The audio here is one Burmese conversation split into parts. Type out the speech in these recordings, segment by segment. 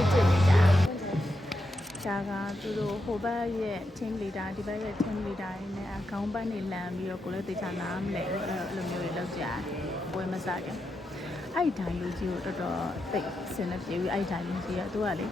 လေးကျင့်နေကြဒါကသူတို့ဟိုဘက်ရဲ့ team leader ဒီဘက်ရဲ့ team leader တွေနဲ့ခေါင်းပတ်နေလန်ပြီးတော့ကိုလည်းတေချာနားမလဲအဲ့လိုမျိုးတွေလုပ်ကြတယ်ပွဲမစားကြအဲ့ဒီဒိုင်လူကြီးကိုတော်တော်သိစင်နေပြေပြီးအဲ့ဒီဒိုင်လူကြီးကသူကလေ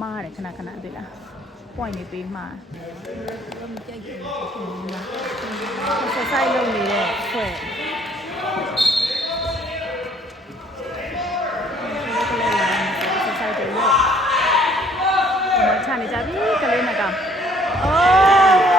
မှားတယ်ခဏခဏသိလား point နေပေးမှာတော့မကြိုက်ဘူးဆက်လုပ်နေတဲ့ဖွဲ့ချနေကြပြီကလေးမကောင်အိုး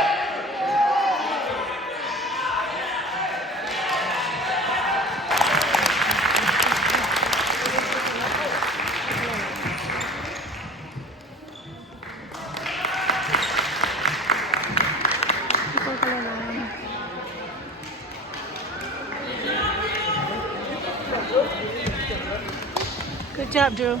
Good job, Drew.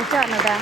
Good job, Nada.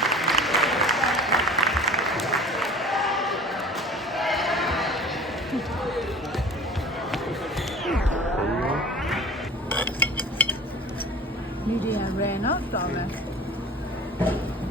Medium rare, no? Dorman.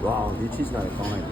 Wow, this cheese is fine.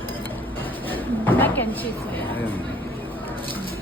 Mac and cheese. Yeah.